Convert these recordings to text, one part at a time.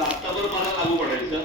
आत्तावर मला लागू पडायचं.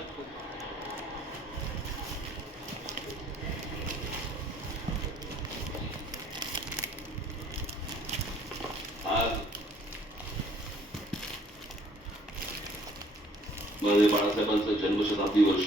आज माझे बाळासाहेबांचं जन्मशताब्दी वर्ष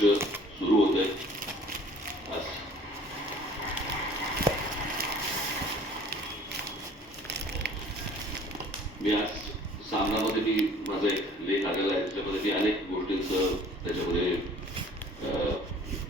सुरू होत आहे. मी आज सामनामध्ये मी माझा एक लेख आलेला आहे, त्याच्यामध्ये मी अनेक गोष्टींचं त्याच्यामध्ये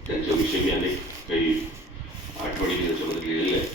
त्यांच्याविषयी मी अनेक काही आठवणी मी त्याच्यामध्ये लिहिलेल्या आहे.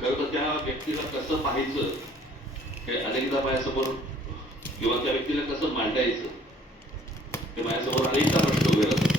खरं तर त्या व्यक्तीला कसं पाहायचं हे अनेकदा माझ्यासमोर, किंवा त्या व्यक्तीला कसं मांडायचं हे माझ्यासमोर अनेकदा प्रश्न उभे राहतात.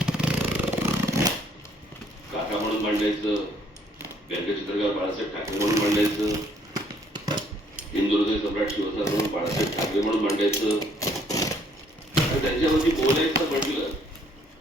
काका म्हणून मांडायचं, व्यंगचित्रकार बाळासाहेब ठाकरे म्हणून मांडायचं, हिंदुहृदय सम्राट शिवसागर म्हणून बाळासाहेब ठाकरे म्हणून मांडायचं. आणि त्यांच्यावरती बोलायचं म्हटलं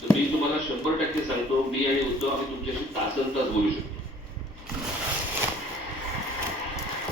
तर मी तुम्हाला 100% सांगतो, मी आणि उद्धव आम्ही तुमच्याशी तासनतास बोलू शकतो.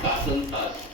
तासनतास.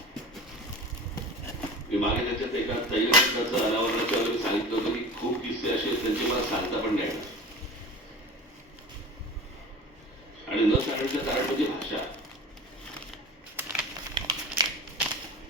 मी मागे त्याच्यात एका तैलचित्राचं अनावरणाच्या वेळी सांगितलं होतं की खूप किस्से असे त्यांची मला सांगता पण नाही येणार. आणि न सांगण्याचं कारण म्हणजे भाषा.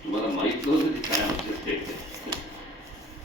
तुम्हाला माहित नव्हतं की काय म्हणजे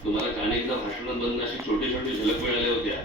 तुम्हाला कानेकदा भाषणांमधून अशी छोटी छोटी झलक मिळाल्या होत्या.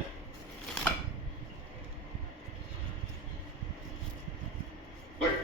पण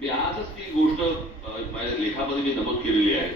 मी आजच ती गोष्ट माझ्या लेखामध्ये मी नमूद केलेली आहे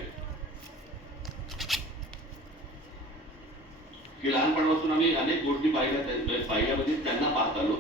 की लहानपणापासून आम्ही अनेक गोष्टी पाहिल्या म्हणजे त्यांना पाहत आलो.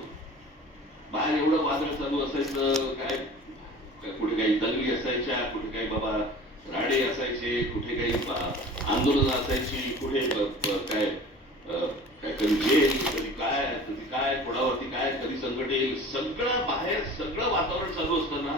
बाहेर एवढं वादळ चालू असायचं, काय कुठे काही दंगली असायच्या, कुठे काही बाबा राडे असायचे, कुठे काही आंदोलनं असायची, कुठे काय काय कधी जेल, कधी काय कोणावरती काय, कधी संकट येईल, सगळं बाहेर सगळं वातावरण चालू असताना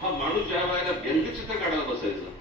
हा माणूस ज्या वेळेला व्यंगचित्र काढायला बसायचं,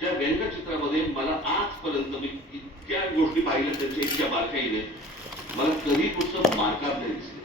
त्या व्यंगचित्रामध्ये मला आजपर्यंत मी इतक्या गोष्टी पाहिल्या त्यांच्या इतक्या बारकाईने, मला कधी कुठचं मार्काप नाही दिसले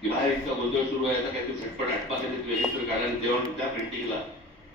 की बाहेर इतका गोंधळ सुरू आहे, आता काहीतरी झटपट आटपा काहीतरी व्यंगचित्र काढायला देऊन त्या प्रिंटिंगला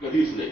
कधीच नाही.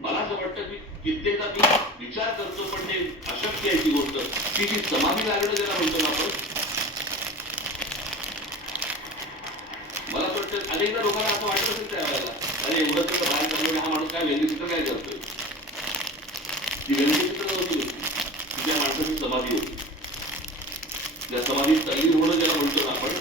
मला असं वाटतं की कित्येकदा मी विचार करतो, पण ते अशक्य आहे ती गोष्ट, की जी समाधी लागणं ज्याला म्हणतो ना आपण. मला असं वाटतं अनेकदा लोकांना असं वाटत असेल त्या वेळेला, अरे एवढं तर बाहेर चालू हा माणूस काय व्यंगचित्र काय करतोय. ती व्यंगचित्र नव्हती होती, ती त्या माणसाची समाधी होती. त्या समाधीत तल्लीन होणं ज्याला म्हणतो ना आपण,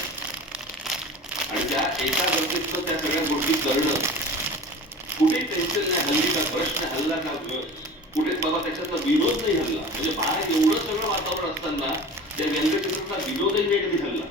आणि त्या एका व्यक्तीतनं त्या सगळ्या गोष्टी करणं, कुठे टेन्शन नाही हल्ली का, प्रश्न हल्ला का, कुठे बाबा त्याच्यातला विनोद नाही हल्ला. म्हणजे बाहेर एवढं सगळं वातावरण असताना त्या व्यंगचित्रातला विनोदही नाही कधी हल्ला.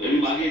मी मागे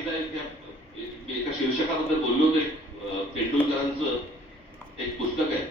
एका शीर्षकाबद्दल बोललो होतो. तेंडुलकरांचं एक पुस्तक आहे,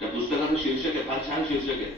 त्या पुस्तकाचं शीर्षक आहे, फार छान शीर्षक आहे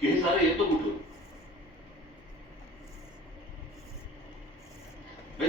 की हे सारं येतं कुठून.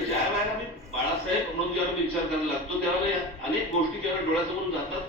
ज्या वेळेला मी बाळासाहेब म्हणून जेव्हा मी विचार करायला लागतो, त्यावेळेला अनेक गोष्टी जेव्हा डोळ्यासमोरून जातात,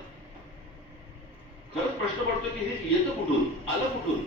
खरंच प्रश्न पडतो की हे येतं कुठून, आलं कुठून.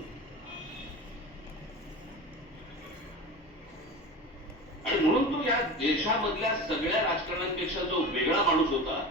आणि म्हणून तो या देशामधल्या सगळ्या राजकारण्यांपेक्षा जो वेगळा माणूस होता,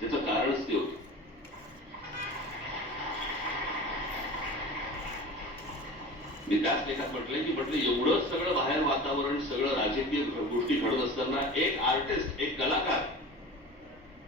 त्याचं कारणच ते होतं. मी त्याच लेखात म्हटलंय की एवढं सगळं बाहेर वातावरण, सगळं राजकीय गोष्टी घडत असताना एक आर्टिस्ट, एक कलाकार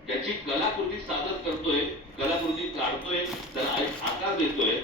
त्याची कलाकृती सादर करतोय, कलाकृती काढतोय, त्याला एक आकार देतोय.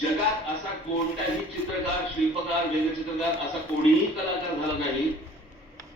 जगात असा कोणताही चित्रकार, शिल्पकार, व्यंगचित्रकार असा कोणीही कलाकार झाला नाही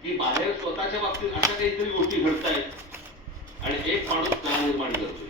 की बाहेर स्वतःच्या बाबतीत अशा काहीतरी गोष्टी घडतायत आणि एक माणूस कला निर्माण करतोय.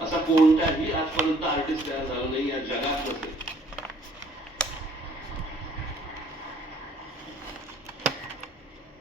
असा कोणताही आजपर्यंत आर्टिस्ट तयार झाला नाही या जगात. नसेल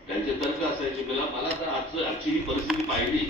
त्यांचे तर्क असायचे. मला तर आजची ही परिस्थिती पाहिली,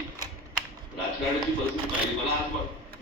राजकारणाची परिस्थिती पाहिली, मला आज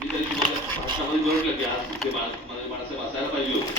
मी त्यांची मला भाषणामध्ये म्हटलं की आज तिथे बाळासाहेब असायला पाहिजे होते.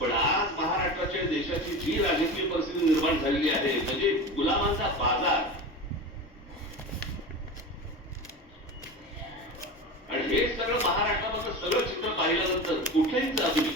पण आज महाराष्ट्राच्या देशात देशाची जी राजकीय परिस्थिती निर्माण झालेली आहे म्हणजे गुलामांचा बाजार. आणि हे सगळं महाराष्ट्रामधलं सगळं चित्र पाहिल्यानंतर कुठेही जा तुम्ही,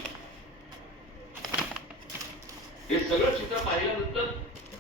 हे सगळं चित्र पाहिल्यानंतर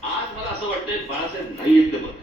आज मला असं वाटतंय बाळासाहेब नाही येत ते मध्ये.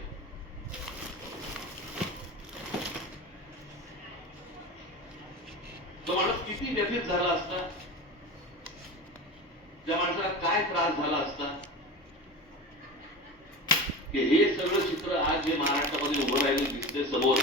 तो माणूस किती व्यथित झाला असता, त्या माणसाला काय त्रास झाला असता की हे सगळं चित्र आज जे महाराष्ट्रामध्ये उभं राहिलं दिसते समोर.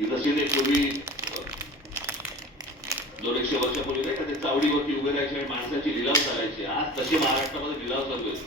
जसे ते पूर्वी 200 वर्षापूर्वी नाही का ते चावडीवरती उभे राहायचे आणि माणसाची लिलाव चालायचे, आज तसे महाराष्ट्रामध्ये लिलाव चालू आहे.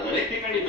अनेक ठिकाणी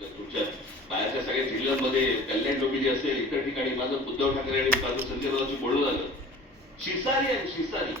तुमच्या बाहेरच्या सगळ्या जिल्ह्यांमध्ये कल्याण डोंबिवली असेल, इतर ठिकाणी माझं उद्धव ठाकरे आणि माझं संजय राऊतांशी बोलणं झालं. शिसारी आहे शिसारी.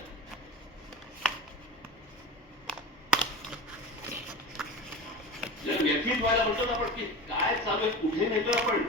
व्यथित व्हायला म्हणतो ना आपण की काय चालू आहे, कुठे नेतोय आपण.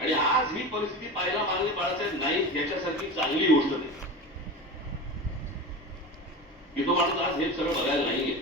आणि आज ही परिस्थिती पाहायला माननीय बाळासाहेब नाईक याच्यासारखी चांगली गोष्ट नाही की तो माणूस आज हे सगळं बघायला नाहीये.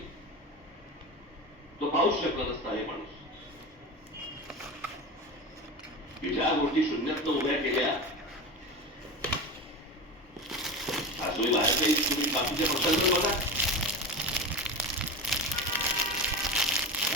तो पाहूच शकत नसता हे माणूस की ज्या गोष्टी शून्यातनं उभ्या केल्या. आज तुम्ही बाहेरच्याही तुम्ही बाकीच्या पक्षांकडे बघा,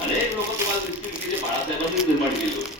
अनेक लोक तुम्हाला दिसतील की जे बाळासाहेबांनीच निर्माण केले होते.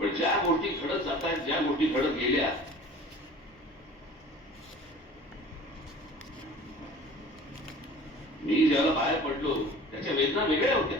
पण ज्या गोष्टी घडत जात आहेत, ज्या गोष्टी घडत गेल्या, मी ज्याला बाहेर पडलो त्याच्या वेदना वेगळ्या होत्या.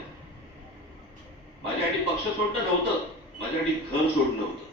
माझ्यासाठी पक्ष सोडणं नव्हतं, माझ्यासाठी घर सोडणं नव्हतं.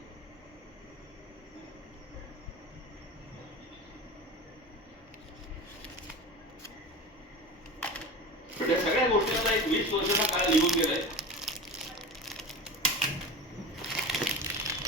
पण त्या सगळ्या गोष्टींचा एक 20 वर्षाचा काळ निघून गेलाय.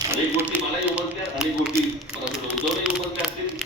अनेक गोष्टी मलाही उमजल्या, अनेक गोष्टी मला उद्धवही उमजल्या असतील.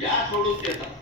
त्या सोडून त्याचा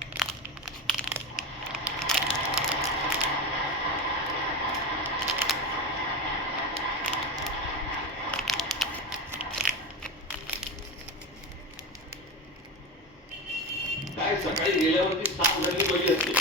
काय सकाळी गेल्यावरती साफ झालेली बरी असते,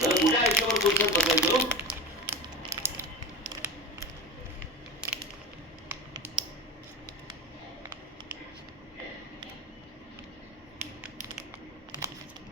तर कुठे आयुष्यावर पुस्तक बसायचं.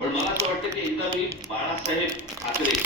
पण मला असं वाटतं की एकदा मी बाळासाहेब ठाकरे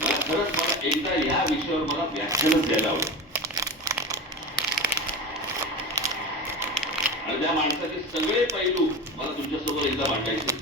मला एकदा या विषयावर मला व्याख्यानच द्यायला आवडेल. आणि त्या माणसाचे सगळे पैलू मला तुमच्यासोबत एकदा मांडायचे.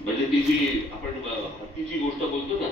म्हणजे ती जी आपण हत्तीची गोष्ट बोलतो ना,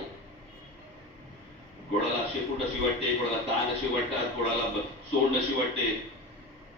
कोणाला शेपूट अशी वाटते, कोणाला कान अशी वाटतात, कोणाला सोंड अशी वाटते.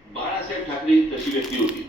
बाळासाहेब ठाकरे तशी व्यक्ती होती.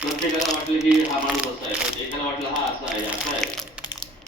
प्रत्येकाला वाटलं की हा माणूस असा आहे, प्रत्येकाला वाटलं हा असा आहे असा आहे.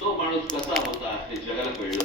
तो माणूस कसा होता हे जगाला कळलं.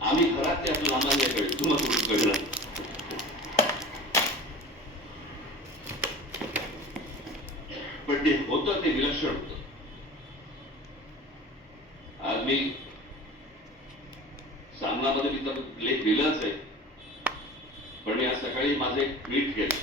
आम्ही घरात ते आपलं आम्हाला कळलं, तुम्हाला कळलं. पण ते होतं ते विलक्षण होतं. आज मी सामनामध्ये मी तर लेख लिहिलाच आहे, पण मी आज सकाळी माझं एक ट्विट केलं.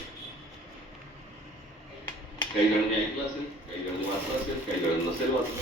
काही जणांनी ऐकलं असेल, काही जणांनी वाचलं असेल, काही जणांनी नसेल वाचलं.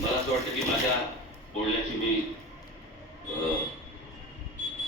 मला असं वाटतं की माझ्या बोलण्याची मी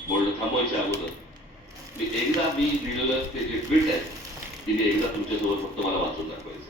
बोलणं थांबवायच्या अगोदर मी लिहिलेलं ते जे ट्विट आहे ती मी एकदा तुमच्यासोबत फक्त मला वाचून दाखवायचं.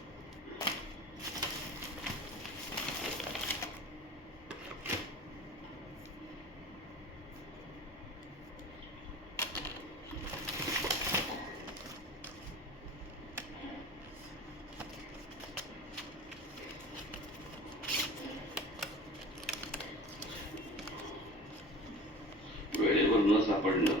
वेळेवर न सापडणं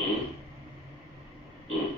हम्म? हम्म.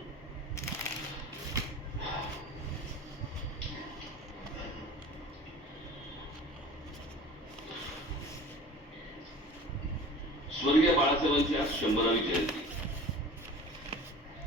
स्वर्गीय बाळासाहेबांची आज 100वी जयंती.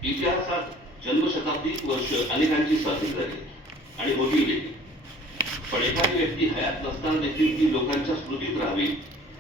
इतिहासात जन्मशताब्दी वर्ष अनेकांची साजरी झाली आणि होती गेली. पण एखादी व्यक्ती हयात नसताना देखील ती लोकांच्या स्मृतीत राहावी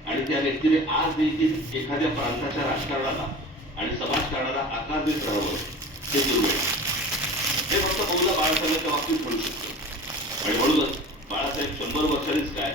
आणि त्या व्यक्तीने आज देखील एखाद्या प्रांताच्या राजकारणाला आणि समाजकारणाला आकार देत राहावं, हे दुर्मिळ. हे फक्त बहुधा बाळासाहेबांच्या बाबतीत म्हणू शकतो. आणि म्हणूनच बाळासाहेब 100 वर्षांनीच काय,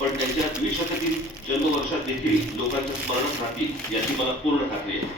पण त्यांच्या द्विशतकी जन्मवर्षात देखील लोकांच्या स्मरणात राहतील याची मला पूर्ण खात्री आहे.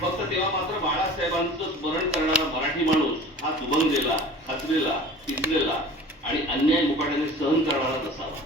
फक्त तेव्हा मात्र बाळासाहेबांचं स्मरण करणारा मराठी माणूस हा दुभंगलेला, खचलेला, पिचलेला आणि अन्याय मुकाट्याने सहन करणारा नसावा.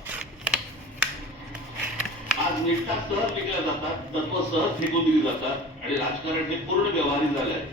आज निष्ठा सहज विकल्या जातात, तत्व सहज फेकून दिली जातात आणि राजकारण हे पूर्ण व्यवहारी झालंय.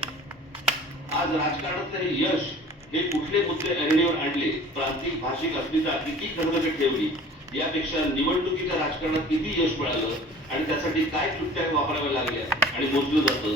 आज राजकारणाचं हे यश हे कुठले मुद्दे ऐरणीवर आणले, प्रांतिक भाषिक अस्मिता किती खडबडीत ठेवली, यापेक्षा निवडणुकीच्या राजकारणात किती यश मिळालं आणि त्यासाठी काय कृत्या वापराव्या लागल्या आणि मोजलं जातं,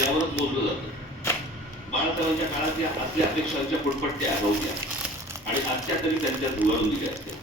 यावरच मोजलं जातं. बाळासाहेबांच्या काळात या असल्या अपेक्षांच्या पुटपट्ट्या होत्या आणि आजच्या तरी त्यांच्या धुवारून दिल्या असत्या.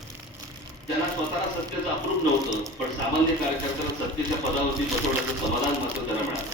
त्यांना स्वतःला सत्तेचं अप्रूप नव्हतं, पण सामान्य कार्यकर्त्यांना सत्तेच्या पदावरती बसवण्याचं समाधान मात्र त्यांना मिळालं.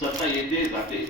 सत्ता येते जाते.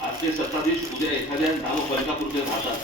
आजचे सत्ताधीश उद्या एखाद्या नामफलकापुरते राहतात,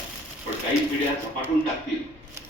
पण काही पिढ्या झपाटून टाकतील.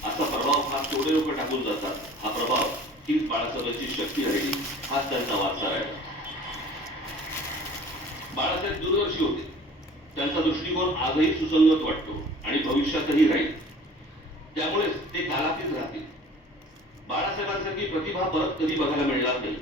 असा प्रभाव हा थोडे लोक टाकून जातात. हा प्रभाव हीच बाळासाहेबांची शक्ती राहिली, हाच त्यांचा वारसा राहिला. बाळासाहेब दूरदर्शी होते. त्यांचा दृष्टिकोन आजही सुसंगत वाटतो आणि भविष्यातही राहील. त्यामुळेच ते कालातीत राहतील. बाळासाहेबांसारखी प्रतिभा परत कधी बघायला मिळणार नाही.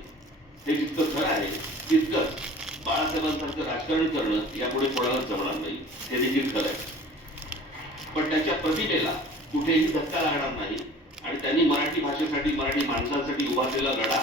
हे जितकं खरं आहे तितकंच बाळासाहेबांसारखं राजकारण करणं यापुढे कोणालाच जमणार नाही, हे देखील खरं आहे. पण त्यांच्या प्रतिमेला कुठेही धक्का लागणार नाही आणि त्यांनी मराठी भाषेसाठी, मराठी माणसांसाठी उभारलेला लढा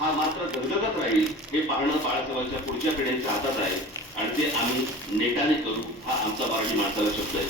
हा मात्र धगधगत राहील, हे पाहणं बाळासाहेबांच्या पुढच्या पिढ्यांच्या हातात आहे आणि ते आम्ही नेटाने करू, हा आमचा मराठी माणसाला शब्द आहे.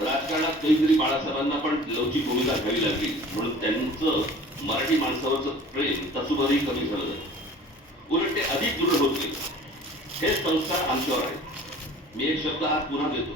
राजकारणात कधीतरी बाळासाहेबांना पण लवचिक भूमिका घ्यावी लागली, म्हणून त्यांचं मराठी माणसावरचं प्रेम तसुभरही कमी झालं नाही. उलट ते अधिक दृढ होत गेलं. हे संस्कार आमच्यावर आहेत. मी एक शब्द आज पुन्हा देतो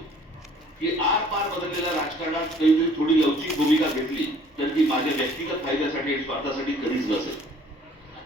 की आर पार बदललेल्या राजकारणात कधीतरी थोडी लवचिक भूमिका घेतली तर ती माझ्या व्यक्तिगत फायद्यासाठी आणि स्वार्थासाठी कधीच नसेल.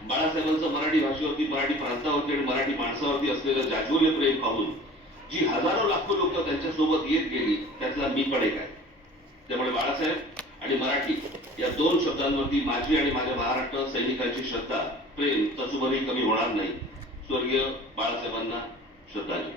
बाळासाहेबांचं मराठी भाषेवरती, मराठी प्रांतावरती आणि मराठी माणसावरती असलेलं जाज्वल्य प्रेम पाहून जी हजारो लाखो लोक त्यांच्यासोबत येत गेली, त्यातला मी पण एक आहे. त्यामुळे बाळासाहेब आणि मराठी या दोन शब्दांवरती माझी आणि माझ्या महाराष्ट्र सैनिकांची श्रद्धा, प्रेम तसुभरही कमी होणार नाही. स्वर्गीय बाळासाहेबांना श्रद्धांजली.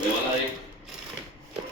मला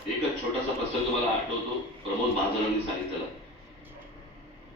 एकच छोटासा प्रसंग मला आठवतो. प्रमोद महाजनांनी सांगितलेला.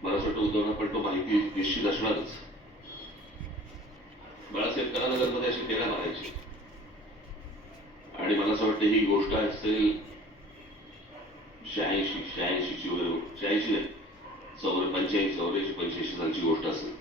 मला असं वाटतं उद्धवना पण तो माहिती निश्चित असणारच. बाळासाहेब करानगरमध्ये अशी फेऱ्या मारायची आणि मला असं वाटतं ही गोष्ट असेल 86 वगैरे, 86 नाही, 85 सालची गोष्ट असेल.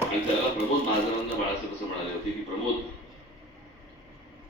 आणि त्याला प्रमोद महाजनांना बाळासाहेब असं म्हणाले होते की प्रमोद,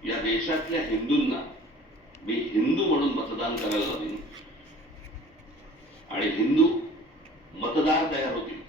या देशातल्या हिंदूंना मी हिंदू म्हणून मतदान करायला लावीन आणि हिंदू मतदार तयार होतील.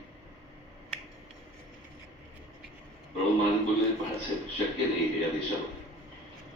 प्रमोद महाजन बोलले, बाळासाहेब शक्य नाही या देशामध्ये.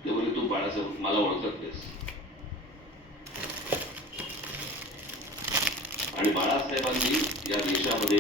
ते बोलले, तू बाळासाहेब मला ओळखत नाहीस. आणि बाळासाहेबांनी या देशामध्ये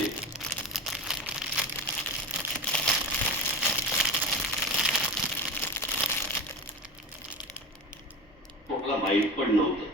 कोणाला माहीत पण नव्हतं,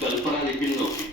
कल्पना देखील नव्हती,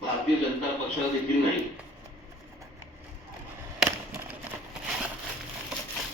भारतीय जनता पक्षाला देखील नाही.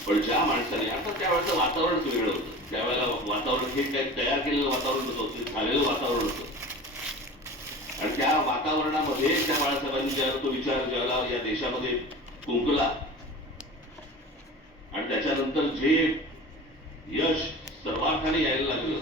पण ज्या माणसाने, आता त्यावेळेचं वातावरणच वेगळं होतं. त्यावेळेला वातावरण हे काही तयार केलेलं वातावरण नव्हतं, ते झालेलं वातावरण होतं. आणि त्या वातावरणामध्ये त्या बाळासाहेबांनी ज्यावेळेला तो विचार ज्यावेळेला या देशामध्ये कुंकला आणि त्याच्यानंतर जे यश सर्वार्थाने यायला लागलं,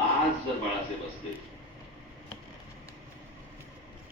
आज जर बाळासाहेब असते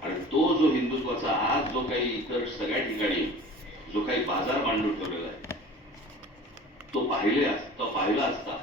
आणि तो जो हिंदुत्वाचा आज जो काही इतर सगळ्या ठिकाणी जो काही बाजार मांडून ठेवलेला आहे, तो पाहिला असता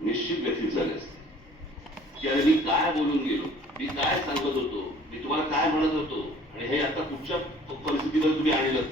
निश्चित व्यथित झाले असते की अरे मी काय बोलून गेलो, मी काय सांगत होतो, मी तुम्हाला काय म्हणत होतो आणि हे आता कुठच्या परिस्थितीला तुम्ही आणलं.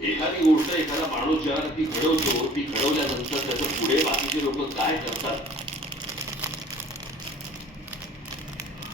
एखादी गोष्ट एखादा माणूस जेव्हा ती घडवतो, ती घडवल्यानंतर त्याचं पुढे बाकीचे लोक काय करतात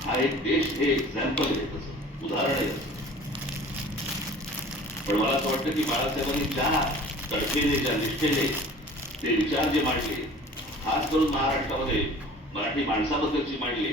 हा एक देश हे एक्झाम्पल आहे, तसं उदाहरण आहे. पण मला असं वाटतं की बाळासाहेबांनी ज्या तडफेने ज्या निष्ठेने ते विचार जे मांडले, खास करून महाराष्ट्रामध्ये मराठी माणसाबद्दलची मांडले,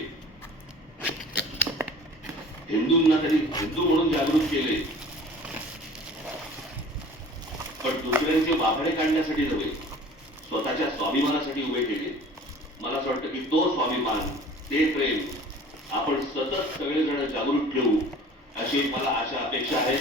हिंदूंना त्यांनी हिंदू म्हणून जागृत केले, पण दुसऱ्यांचे वाघडे काढण्यासाठी नव्हे, स्वतःच्या स्वाभिमानासाठी उभे केले. मला असं वाटतं की तो स्वाभिमान, ते प्रेम आपण सतत सगळेजण जागृत ठेवू अशी मला आशा अपेक्षा आहे.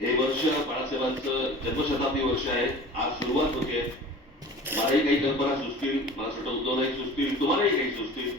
हे वर्ष बाळासाहेबांचं जन्मशताब्दी वर्ष आहे. आज सुरुवात होते. मलाही काही कल्पना सुचतील, मला असं वाटतं उद्धवलाही सुचतील, तुम्हालाही काही सुचतील.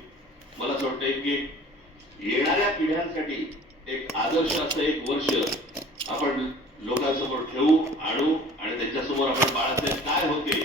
मला असं वाटतंय की येणाऱ्या पिढ्यांसाठी एक आदर्श असं एक वर्ष आपण लोकांसमोर ठेवू, आणू आणि त्यांच्यासमोर आपण बाळासाहेब काय होते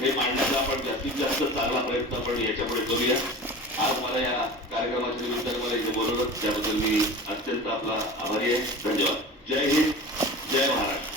हे मांडण्याचा आपण जास्तीत जास्त चांगला प्रयत्न आपण याच्यापुढे करूया. आज मला या कार्यक्रमाच्या निमित्ताने मला इथे बोलवलं त्याबद्दल मी अत्यंत आपला आभारी आहे. धन्यवाद. जय हिंद, जय महाराष्ट्र.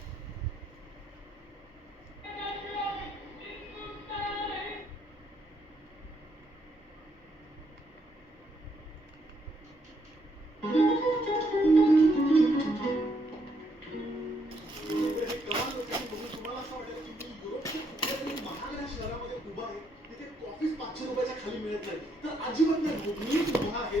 अजिबात नाही. मी गुन्हा आहे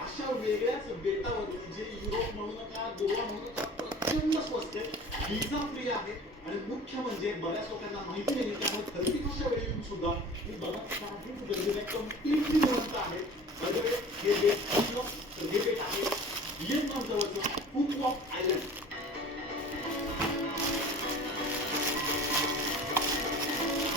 अशा वेगळ्याच बेटावरती जे युरोप म्हणू नका, गोवा म्हणू नका, प्रचंड स्वस्त आहे, व्हिसा फ्री आहे आणि मुख्य म्हणजे बऱ्याच लोकांना माहिती नाही, त्यामुळे खरेदीच्या वेळी येऊन सुद्धा मी बघा काहीच गरजेचं आहे, कम्प्लिटली निवडता आहे. हे बेट असलं तर हे बेट आहे व्हिएतनाम जवळचं फू क्वाक आयलंड.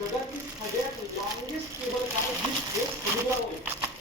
जगातील सगळ्यात लॉंगेस्ट केबल कार ही थेट समुद्रावर आहे.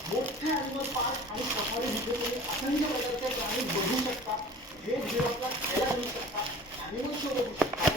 मोठे ॲनिमल पार्क आणि सफारी जिथे तुम्ही असंख्य प्रकारचे प्राणी बघू शकता, हे जिराफला खायला देऊ शकता, ॲनिमल शो बघू शकता.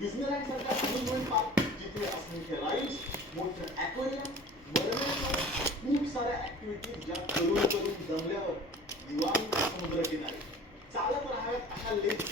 डिस्नीलँड सारखा अम्युजमेंट पार्क जिथे असंख्य राईड्स, मोठं ॲक्वेरियम, मरमेड, खूप साऱ्या ऍक्टिव्हिटीज ज्या करून जमल्यावर दिवाणी समुद्रकिनारी चालत राहाव्यात अशा लेक,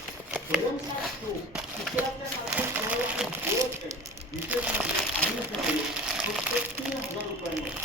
भरमसाठ शो, चित्रातल्या सारखे शहर आणि बोट काही विशेष म्हणजे आम्ही फक्त 3000 रुपयांवर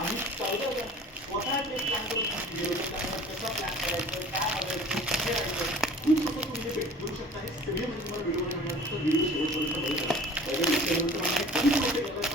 आम्ही 14 जण स्वतः ट्रिप प्लॅन करून गेलो. त्यांना कसं प्लॅन करायचं, काय बघायचं, कुठे राहायचं, खूप कसं तुम्ही भेट करू शकता. हे सगळे म्हणजे तुम्हाला व्हिडिओ बनवण्याचं व्हिडिओ शेवटपर्यंत बघा. त्याच्या विषयानंतर खूप मोठे करतात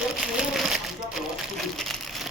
तर पुण्यामध्ये आमचा प्रवास सुरू.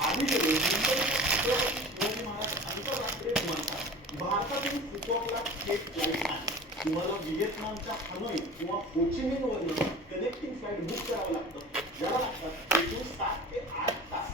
आम्ही गेलो मुंबईच्या छत्रपती शिवाजी महाराज आंतरराष्ट्रीय विमानतळ. भारतातून फुकॉकला थेट फ्लाईट आहे. तुम्हाला व्हिएतनामच्या हनोई किंवा होचिमिन वरून कनेक्टिंग फ्लाईट बुक करावं लागतं. ज्याला लागतात एकूण 7 ते 8 तास.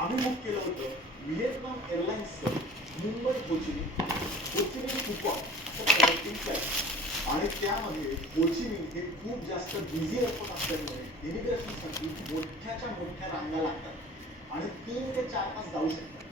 आम्ही बुक केलं होतं व्हिएतनाम एअरलाइन्सचं Mumbai Ho Chi Minh Phu Quoc connecting flight आणि त्यामध्ये होचिमिन हे खूप जास्त बिझी एअरपोर्ट असल्यामुळे इमिग्रेशनसाठी मोठ्याच्या मोठ्या रांगा लागतात आणि 3 ते 4 तास जाऊ शकतात.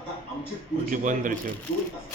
आता आमची पुढची 2 तास,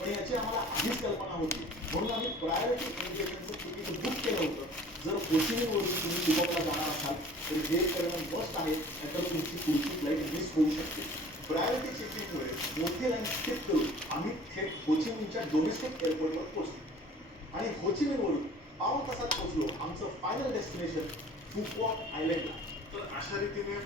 पण याची आम्हाला आधीच कल्पना होती म्हणून आम्ही प्रायोरिटी इमिग्रेशनचं तिकीट बुक केलं होतं. जर होचिमिनवरून तुम्ही फुकॉकला जाणार असाल तर हे करणं मस्ट आहे, नाहीतर तुमची पुढची फ्लाईट मिस होऊ शकते. प्रायोरिटी चेकिंगमुळे मोठी लाईन स्किप करून आम्ही थेट होचिमिनच्या डोमेस्टिक एअरपोर्टवर पोहोचलो आणि होचिमिनवरून पाव तासात पोहोचलो आमचं फायनल डेस्टिनेशन फुकॉक आयलंडला. तर अशा रीतीने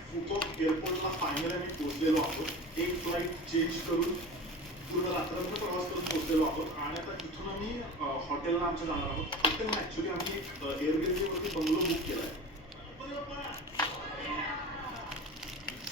फुकॉक एअरपोर्टला फायनली आम्ही पोहोचलेलो आहोत. एक फ्लाईट चेंज करून पूर्ण रात्रभर प्रवास करून पोहोचलेलो आहोत आणि आता तिथून आम्ही हॉटेलला आमच्या जाणार आहोत. हॉटेलला ऍक्च्युली आम्ही एअरबीएनबीवरती बंगलो बुक केलाय.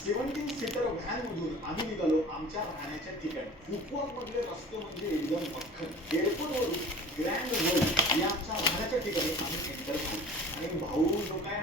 17 सीटर व्हॅन मधून आम्ही निघालो आमच्या राहण्याच्या ठिकाणी. फुकॉक मधले रस्ते म्हणजे एकदम मक्खन. एअरपोर्टवरून ग्रँड वर्ल्ड या आमच्या राहण्याच्या ठिकाणी आम्ही एंटर केलो आणि भाऊ जो काय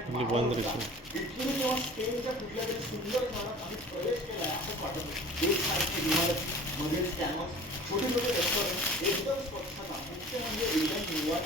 इटली किंवा स्पेनच्या कुठल्या तरी सुंदर शहरात आम्ही प्रवेश केलाय असंच वाटत होतं. एक सारखी इमारत, मध्ये कॅनव्हास, छोटे छोटे रेस्टॉरंट, एकदम स्वच्छता, मुख्य म्हणजे एकदम निवांत.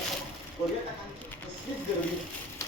पर्यटकांची कसलीच गर्दी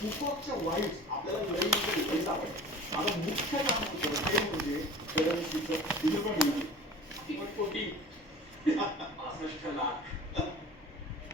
फुकॉकच्या वाईब्स आपल्याला लई म्हणजे लईच आवडतात. आता मुख्य काम होतं ते म्हणजे करन्सीचं तिथे पण मिळते 65 लाख.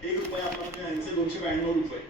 1 रुपया आपला म्हणजे यांचे 292 रुपये.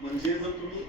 म्हणजे जर तुम्ही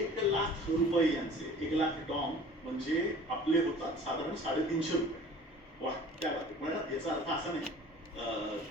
1 लाख रुपये यांचे 1 लाख डॉम म्हणजे आपले होतात साधारण 350 रुपये. वा त्या बाबतीत म्हणजे याचा अर्थ असा नाही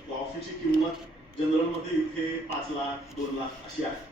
कॉफीची किंमत जनरलमध्ये इथे 5 लाख 2 लाख अशी आहे.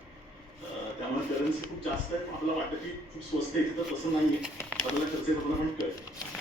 त्यामुळे करन्सी खूप जास्त आहे पण आपल्याला वाटतं की खूप स्वस्त आहे. इथे तर तसं नाही आहे. आपल्याला खर्च करताना पण कळेल.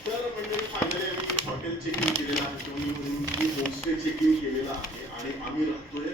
तर म्हणजे फायनली आम्ही हॉटेल चेकिंग केलेलं आहे किंवा मी होमस्टे चेकिंग केलेलं आहे आणि आम्ही राहतोय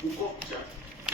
फुकॉकच्या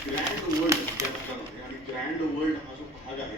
ग्रँड वर्ल्ड या भागामध्ये. आणि ग्रँड वर्ल्ड हा जो भाग आहे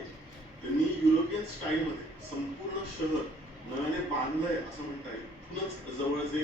त्यांनी युरोपियन स्टाईलमध्ये संपूर्ण शहर नव्याने बांधलंय असं म्हणता येईल. इथूनच जवळ जे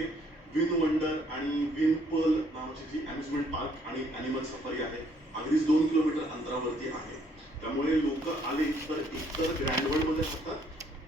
विन वंडर आणि विन पर्ल नावाची जी अम्युजमेंट पार्क आणि ॲनिमल सफारी आहे अगदीच 2 किलोमीटर अंतरावरती आहे. त्यामुळे लोक आले तर एकतर ग्रँड वर्ल्डमध्ये राहतात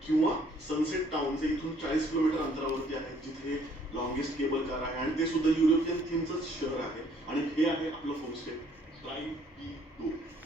किंवा सनसेट टाउन जे इथून 40 किलोमीटर अंतरावरती आहे जिथे लॉंगेस्ट केबल कार आहे आणि ते सुद्धा युरोपियन थीमचंच शहर आहे. आणि हे आहे आपलं होमस्टे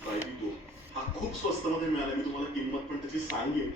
ट्रायबिटो. हा खूप स्वस्तामध्ये मिळाला. मी तुम्हाला किंमत पण त्याची सांगेन.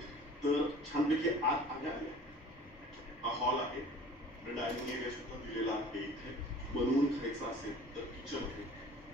तर छानपैकी आत आल्या हा हॉल आहे. डायनिंग एरिया सुद्धा दिलेला आहे. इथे बनवून खायचं असेल तर किचन आहे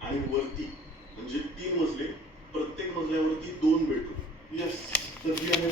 आणि वरती म्हणजे 3 मजले प्रत्येक मजल्यावरती 2 बेडरूम. यस तर ती आहे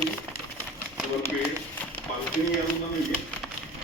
बेड. बाल्कनी या रूमला नाहीये.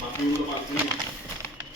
बाकी रूमला बाल्कनी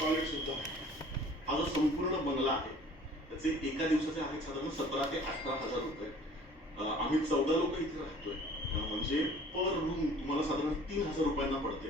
टॉयलेट सुद्धा आहे. हा जो संपूर्ण बंगला आहे त्याचे एका दिवसाचे आहेत साधारण 17 ते 18 हजार रुपये. आम्ही 14 लोक इथे राहतोय. म्हणजे पर रूम तुम्हाला साधारण 3,000 रुपयांना पडते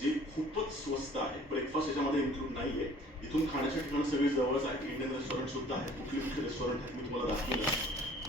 जे खूपच स्वस्त आहे. ब्रेकफास्ट याच्यामध्ये इन्क्लूड नाहीये. इथून खाण्याचे ठिकाण सगळी जवळच आहेत. इंडियन रेस्टॉरंट सुद्धा आहे. कुठली कुठली रेस्टॉरंट आहेत मी तुम्हाला दाखवलं.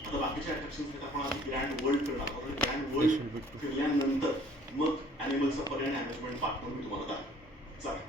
आता बाकीच्या अट्रॅक्शन्स आपण आधी ग्रँड वर्ल्ड फिरणार आहोत आणि ग्रँड वर्ल्ड फिरल्यानंतर मग ॲनिमल सफारी आणि अम्युजमेंट पार्क म्हणून मी तुम्हाला दाखवेन. चला.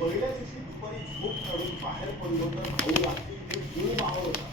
पहिल्या दिवशी दुपारी झोप काढून बाहेर पडलो तर भाऊ लागतील ते खूप आवडतात.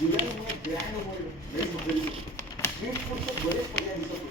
जुलैमुळे ग्रँड वर्ल्ड लई भारी होतं. स्ट्रीट फूडचे बरेच पर्याय दिसत होते.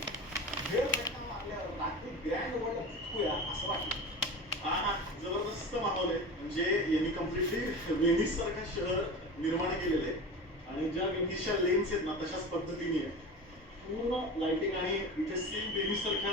वेळ भेटणार आपल्यावर रात्री ग्रँड वर्ल्ड फिरकूया असं वाटलं. हा जबरदस्त माहोल आहे. म्हणजे यांनी कम्प्लिटली वेनिस सारखं शहर निर्माण केलेलं आहे आणि ज्या वेनिसच्या लेन्स आहेत ना तशाच पद्धतीने आहे. पूर्ण लाइटिंग आणि इथे सेम वेनिस सारख्या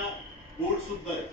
बोर्ड सुद्धा आहेत.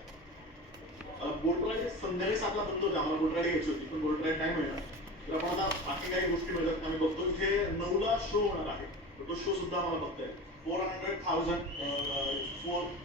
बोट राईड संध्याकाळी 7ला बंद होते. आम्हाला बोट राईड घ्यायची होती पण बोट राईड नाही मिळणार. तर आपण आता बाकी काही गोष्टी मिळतात आम्ही बघतो. इथे 9ला शो होणार आहे तर तो शो सुद्धा आम्हाला बघता येईल. 400,000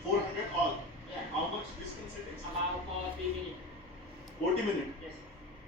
400 all. How much distance it is? About 40 minutes. 40 minute. Yes.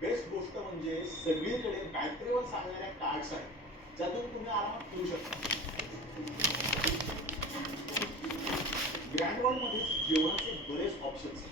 Best गोष्ट म्हणजे सगळीकडे बॅटरीवर चालणाऱ्या कार्ड्स आहेत ज्यातून तुम्ही आरामात फिरू शकता. ग्रँड वर्ल्ड मध्ये जेवणाचे बरेच ऑप्शन्स आहेत.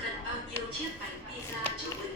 cần bao nhiêu chiếc bánh pizza cho mình?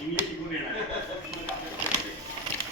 English शिकून येणार.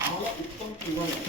आम्हाला उत्तम किंवा नाही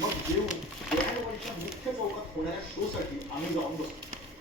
मग जेवून ग्रँड वर्ल्डच्या मुख्य चौकात होणाऱ्या शो साठी आम्ही जाऊन बसतो.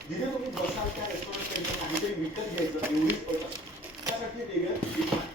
जिथे तुम्ही बसाल त्या रेस्टॉरंटकडे काहीतरी विकत घ्यायचं एवढीच अट असते. त्यासाठी वेगळं तिकीट नाही.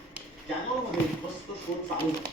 कॅनॉलमध्ये मस्त शो चालू होतो.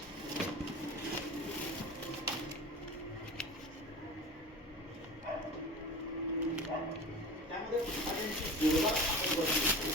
त्यामध्ये फटाक्यांची जोरदार आतषबाजी असते.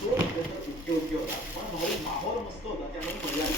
शो ओके होता पण भाऊ माहोल मस्त होता त्यामुळे मजा आली.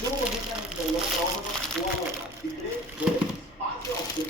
शो बघितल्यानंतर जरा प्रवासाचा शो आला होता. तिकडे बरेच 5 ऑप्शन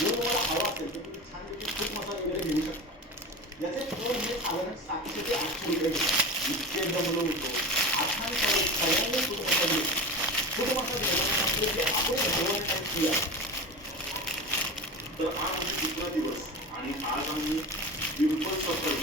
जर तुम्हाला हवा असेल तर तुम्ही छानपैकी खूप मसाला वगैरे घेऊ शकता. याचे शो हे साधारण 700 ते 800 रुपये घेतात. इतके जमलो होतो. आठाने सगळ्यांनी खूप मसाला घेतो. खूप मसाला घ्यायला आपले जे आपण जेवण टाईप केलं. तर आज आम्ही 2रा दिवस आणि आज आम्ही डिम्पल सफारी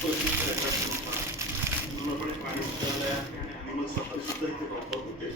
प्रसिद्ध अट्रॅक्शन पूर्णपणे प्राणी संग्रहालय आहे आणि ॲनिमल सफारी सुद्धा इथे प्रॉपर होते.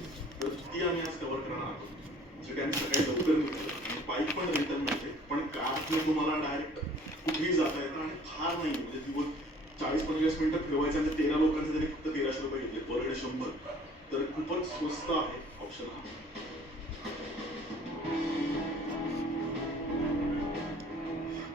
तर ती आम्ही आज कव्हर करणार आहोत. जसं आम्ही सकाळी लवकर निघालो आणि बाईक पण रिटर्न मिळते पण कारने तुम्हाला डायरेक्ट कुठेही जाता येतं आणि फार नाही म्हणजे दिवस 40-50 मिनिटं फिरवायचं आणि 13 लोकांचे तरी फक्त 1300 रुपये घेतले पर हेड 100. तर खूपच स्वस्त आहे ऑप्शन हा.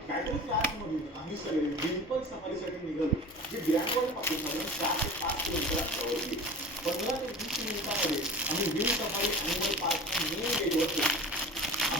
बॅटरी क्लासमधून आम्ही सगळे डिम्पल सफारीसाठी निघालो. जे ग्रँड वर्ल्ड पासून साधारण 4 ते 5 किलोमीटर अंतरावरती 15 ते 20 मिनिटांमध्ये आम्ही विन सफारी ॲनिमल पार्कच्या मेन गेटवर पोहोचलो.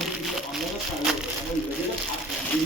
आम्ही तिथे ऑनलाईनच काढलं होतं त्यामुळे लगेचच आत लागली.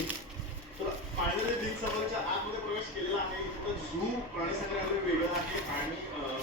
तर फायनली दिन सफारीच्या आतमध्ये प्रवेश केलेला आहे. इथं झू प्राणी संग्रहालय वेगळं आहे आणि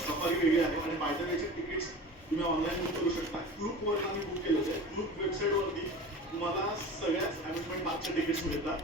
सफारी वेगळी आहे आणि बाय द वेचे तिकीट्स तुम्ही ऑनलाईन बुक करू शकता. क्लूकवर आम्ही बुक केलं होते. क्लूक वेबसाईटवरती तुम्हाला सगळ्याच अम्युजमेंट पार्कचे तिकीट्स मिळतात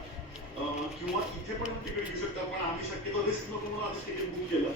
किंवा इथे पण तिकीट घेऊ शकता. पण आम्ही शक्यतो रिस्क नको म्हणून आधीच तिकीट बुक केलं.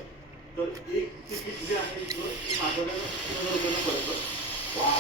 तर एक तिकीट जे आहे इथलं ते साधारण 3000 रुपयाला पडतं. वा,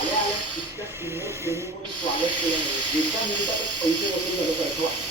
आल्या आल्या इतक्या सिनियर प्रेमीमुळे स्वागत केल्यामुळे एका मिनिटातच पैसे वसूल झालं सारखं वाटतं.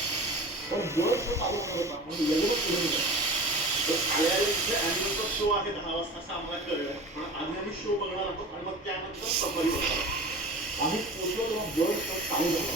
पण दर शो चालू होणार होता म्हणून लगेच पुढे निघालं. तर आल्या इथे अॅनिमलचा शो आहे 10 वाजता असं आम्हाला कळलं. पण आधी आम्ही शो बघणार आहोत आणि मग त्यानंतर सफारी बघणार आहोत. आम्ही पोचलो तेव्हा बर्ड शो चालू झाला.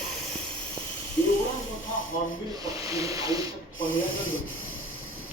एवढा मोठा हॉर्नबिल पक्षी मी आयुष्यात पहिल्यांदा बघितला.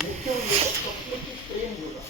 मुख्य म्हणजे कंप्लीटली ट्रेन होता.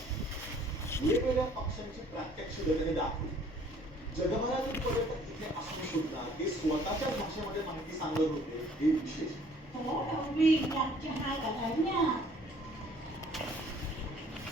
वेगवेगळ्या पक्ष्यांची प्रात्यक्षिक त्याने दाखवली. जगभरातील पर्यटक इथे असून सुद्धा ते स्वतःच्या भाषेमध्ये माहिती सांगत होते हे विशेष.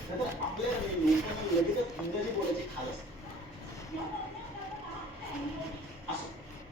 नाहीतर आपल्या लोकांना लगेचच इंग्रजी बोलायची खाल असते. असं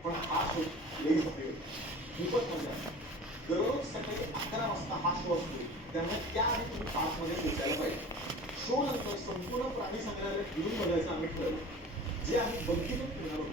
पण हा शो लई झोपले खूपच मजा आली. दररोज सकाळी 11 वाजता हा शो असतो त्यामुळे त्याआधी तुम्ही पार्कमध्ये पोचायला पाहिजे. शो नंतर संपूर्ण प्राणी संग्रहालय फिरून बघायचं आम्ही ठरवलं, जे आम्ही बघितलं फिरणार होतो.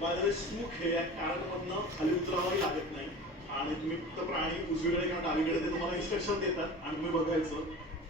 बाजारात सुख हे या कार्डमधनं खाली उतरावंही लागत नाही आणि तुम्ही फक्त प्राणी उजवीकडे किंवा डावीकडे ते तुम्हाला इन्स्ट्रक्शन देतात आणि तुम्ही बघायचं.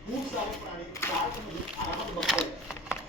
खूप सारे प्राणी कार्टमध्ये आरामात बसता येतात.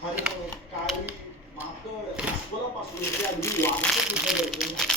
हरण, काळी, माकड, अस्वलापासून ते अगदी वाघाचे सुद्धा दर्शन घ्या.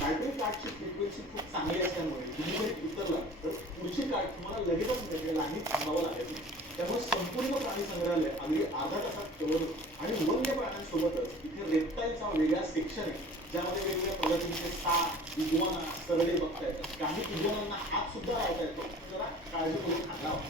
काहीतरी कार्डची फ्रिक्वेन्सी खूप चांगली असल्यामुळे तुम्ही जरी उतरला तर पुढची कार्ड तुम्हाला लगेचच मिळेल आणि थांबावं लागेल. त्यामुळे संपूर्ण प्राणी संग्रहालय अगदी अर्धा तासात कव्हर होतं. आणि वन्य प्राण्यांसोबतच इथे रेप्टाईलचा वेगळा सेक्शन आहे ज्यामध्ये वेगवेगळ्या प्रजातींचे साप, इग्वाना, सरडे बघता येतात. काही इग्वानांना हात सुद्धा लावता येतो. जरा काळजीपूर्वक हात लावा.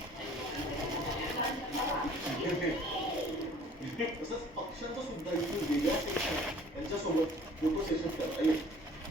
तसंच पक्ष्यांचं सुद्धा इथे वेगळा सेक्शन आहे. त्यांच्यासोबत फोटो सेशन करता येईल.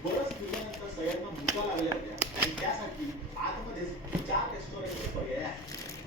बरंच फिरल्यानंतर सगळ्यांना भुका लागल्या होत्या आणि त्यासाठी आतमध्येच 4 रेस्टॉरंटचे पर्याय आहेत.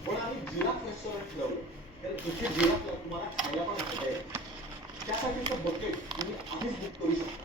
पण आम्ही जिराफ रेस्टॉरंट ठरवलं तर इथे जिराफला तुम्हाला खायला पण खाता येईल. त्यासाठीचं बकेट तुम्ही आधीच बुक करू शकता.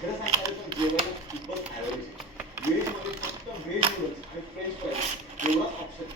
खरं सांगायचं तर जेवायला खूपच ॲव्हरेज आहे. व्हेजमध्ये फक्त व्हेज नूडल्स आणि फ्रेंच फ्राईज एवढाच ऑप्शन.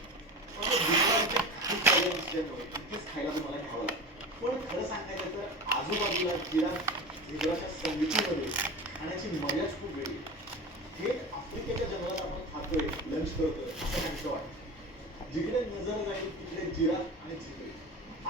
पण दुसरा इथे खूप पर्याय नसल्यामुळे इथेच खायला तुम्हाला घ्यावं लागतं. पण खरं सांगायचं तर आजूबाजूला जिराफ झेब्राच्या संगतीमध्ये खाण्याची मजाच खूप वेगळी. थेट आफ्रिकेच्या जंगलात आपण खातोय, लंच करतोय असं काहीसं वाटतं. जिकडे नजर जाईल तिकडे जिराफ आणि झेब्रे.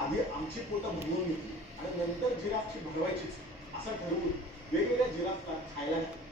आधी आमची पोटं भरवून घेतली आणि नंतर जिराफची भरवायचीच असं ठरवून वेगवेगळ्या जिराफला खायला घातलं.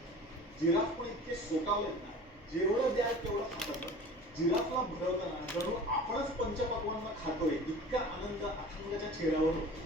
जिराफ पण इतके सोकावलेत ना, जेवढं द्याल तेवढं खातात. जिराफला भरवताना जणू आपणच पंचपक्वान्न खातोय इतका आनंद अथंगाच्या चेहऱ्यावर होतो.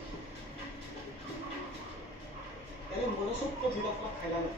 त्याने मनसोक्त जिराफला खायला घातलं.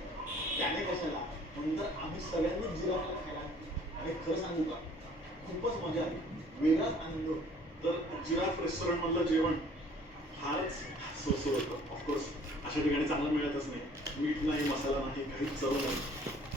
त्याने कशाला नंतर आम्ही सगळ्यांनी जिराफला खायला घातलं. आणि खरं सांगू का, खूपच मजा आली. वेगळाच आनंद होता. तर जिराफ रेस्टॉरंट मधलं जेवण फारच सोसो होतं. ऑफकोर्स अशा ठिकाणी चांगलं मिळतच नाही. मीठ नाही, मसाला नाही, काहीच चव नाही.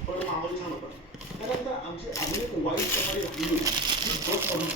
पण माहोल छान होता. त्यानंतर आमची अजून एक वाईट सफारी राहिली होती ती बसमधून.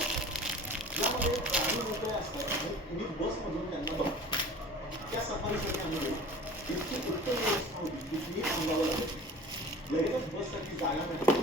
यामध्ये प्राणी मोकळे असतात आणि तुम्ही बसमधून त्यांना बघता. त्या सफारीसाठी आम्ही गेलो. इतकी उत्तम व्यवस्था होती की तुम्ही थांबावं लागत. लगेचच बससाठी जागा मिळाली.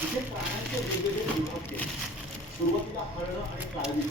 तिथे प्राण्यांचे वेगवेगळे विभाग केले. सुरुवातीला हरणं आणि काळवी,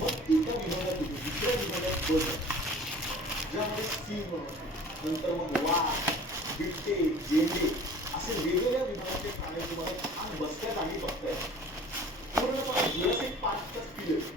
मग एका विभागातून दुसऱ्या विभागात बस आहे ज्यामध्ये सिंह, नंतर मग वाघ, बिबटे, गेंडे असे वेगवेगळ्या विभागाचे प्राणी तुम्हाला छान बसत्या जागी बघता येतात. पूर्णपणे जुरासिक पार्कचाच फील येतो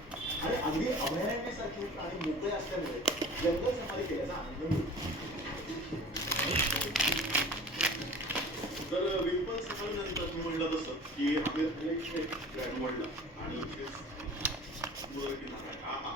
आणि अगदी अभयारण्यासारखे प्राणी मोकळे असल्यामुळे जंगल सफारी केल्याचा आनंद मिळतो. तर विल्पन सफारी नंतर तुम्ही म्हणलं तसं की आम्ही ग्रँड वर्ल्डला आणि मुलं किनारा आहे. हा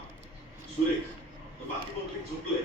सुरेख. तर बाकी पब्लिक झोपलंय.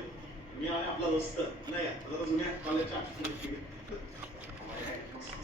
मी आहे आपला रस्ता नाही आता जुन्या कॉलेजच्या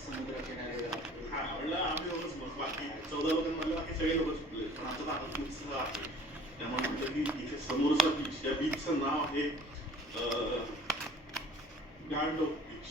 समुद्र किनारे हा म्हणलं आम्ही दोघंच मग बाकी 14 लोकांमधले बाकी सगळे लोक झोपले. पण आमचा आता उत्साह आहे. त्यामुळे म्हटलं की इथे समोरचा बीच, त्या बीचचं नाव आहे गांडो बीच.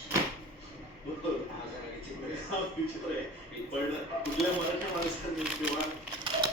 विचित्र आहे पण कुठल्या मराठी माणसांनी किंवा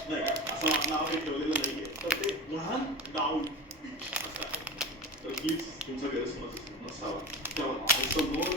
नाही असं नाव हे ठेवलेलं नाहीये. तर ते लहान डाव प्लीज तुमचा गैरसमज नसावा त्यावर समोर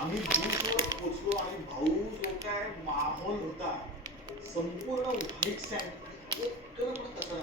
आम्ही बीचवर पोहोचलो आणि भाऊ जो काय माहोल होता संपूर्ण व्हाईट सँड एकटं पण कसं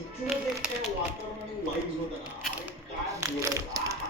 इथलं जे काय वातावरण आणि वाईब्स होता ना अरे काय बोलायचं आहा.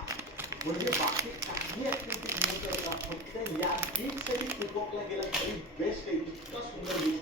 म्हणजे बाकी काही ऍक्टिव्हिटी न करता फक्त या बीचसाठी कुकॉकला गेला तरी बेस्ट आहे इतका सुंदर बीच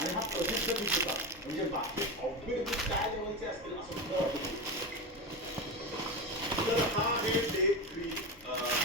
आणि हा प्रसिद्ध बीच होता म्हणजे बाकी ऑफबीट बीच काय लेवलचे असतील असं सुद्धा वाटत तर हा आहे डे 3.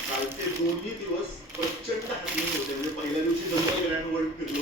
कालचे दोन्ही दिवस प्रचंड हॅपनिंग होते म्हणजे पहिल्या दिवशी जंगल ग्रँड वर्ल्ड फिरलो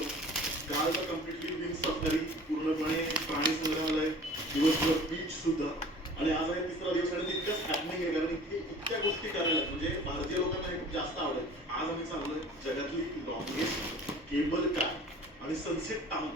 कालचा कम्प्लिटली विंग सफारी पूर्णपणे प्राणी संग्रहालय दिवसभर बीच सुद्धा आणि आज आहे तिसरा दिवस आणि तितकंच हॅपनिंग आहे कारण इतके इतक्या गोष्टी करायला म्हणजे भारतीय लोकांना हे खूप जास्त आवडेल. आज आम्ही चाललोय जगातली लॉंगेस्ट केबल कार आणि सनसेट टाउन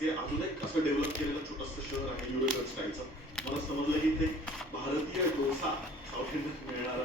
जे अजून एक असं डेव्हलप केलेलं छोटंसं शहर आहे युरोपियन स्टाईलचं. मला समजलं की इथे भारतीय डोसा साऊथ इंडियन मिळणार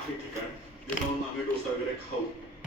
आहे ठिकाण जे जाऊन आम्ही डोसा वगैरे खाऊ.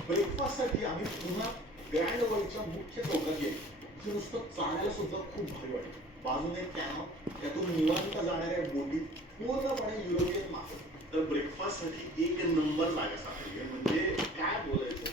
ब्रेकफास्टसाठी आम्ही पुन्हा ग्रँड वर्ल्डच्या मुख्य चौकात गेलो. तिथे नुसतं चालायला सुद्धा खूप भारी वाटलं. बाजूने कॅनॉ त्यातून निवांत जाणाऱ्या बोटी पूर्णपणे युरोपियन मासे. तर ब्रेकफास्टसाठी एक नंबर जागा सापडली म्हणजे काय बोलायचं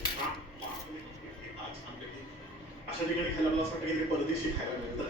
अशा ठिकाणी खायला मला असं वाटतं की परदेशी खायला मिळतं.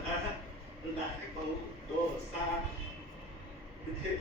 डायरेक्ट भाऊ डोसा तिथे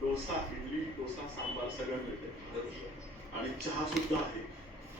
डोसा इडली डोसा सांबार सगळं मिळते आणि चहा सुद्धा आहे.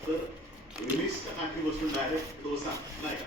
तर रिलीजच्या काठी बसून डायरेक्ट डोसा नाही का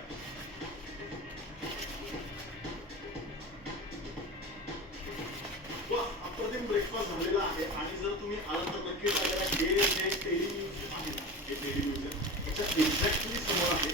अप्रतिम ब्रेकफास्ट झालेला आहे आणि जर तुम्ही आला तर नक्की टाकायला हे जे टेरी म्युझियम आहे ना हे टेरी म्युझियम त्याच्या एक्झॅक्टली समोर आहे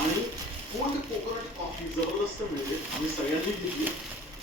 आणि कोल्ड कोकोनट कॉफी जबरदस्त मिळते. आम्ही सगळ्यांनी घेतली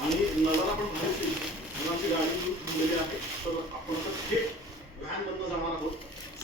आणि नवाला पण बाहेर केली म्हणून आमची गाडी घेऊन थांबलेली आहे. तर आपण आता थेट व्हॅन मधनं जाणार आहोत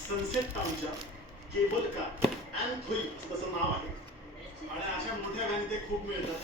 सनसेट टाउनच्या केबल कार अँथोई तसं नाव आहे आणि अशा मोठ्या व्हॅन इथे खूप मिळतात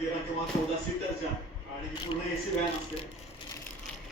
13 किंवा 14 सीटरच्या आणि ही पूर्ण एसी व्हॅन असते.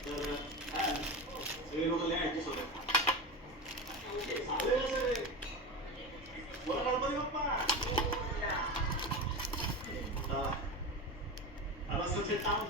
तर सगळे लोक लय ऍडजस्ट होतात. चालेल सगळे बोला गणपती बाप्पा आता सनसेट टाउन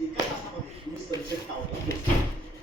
एका तासामध्ये तुम्ही सनसेट टाउनला पोहोचला.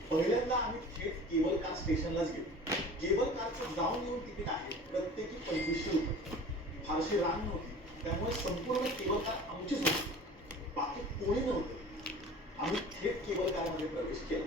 पहिल्यांदा आम्ही थेट केबल कार स्टेशनलाच गेलो. केबल कारचं जाऊन येऊन तिकीट आहे प्रत्येकी 2500 रुपये. फारशी रांग नव्हती त्यामुळे संपूर्ण केबल कार आमचीच होती बाकी कोणी नव्हतं. आम्ही थेट केबल कारमध्ये प्रवेश केला.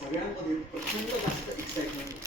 सगळ्यांमध्ये प्रचंड जास्त एक्साइटमेंट होती.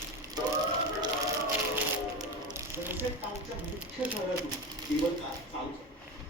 सनसेट टाउनच्या मुख्य शहरातून केबल कार चालू झाली.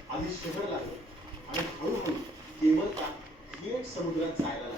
आधी शहर लागलं आणि हळूहळू केबल कार थेट समुद्रात जायला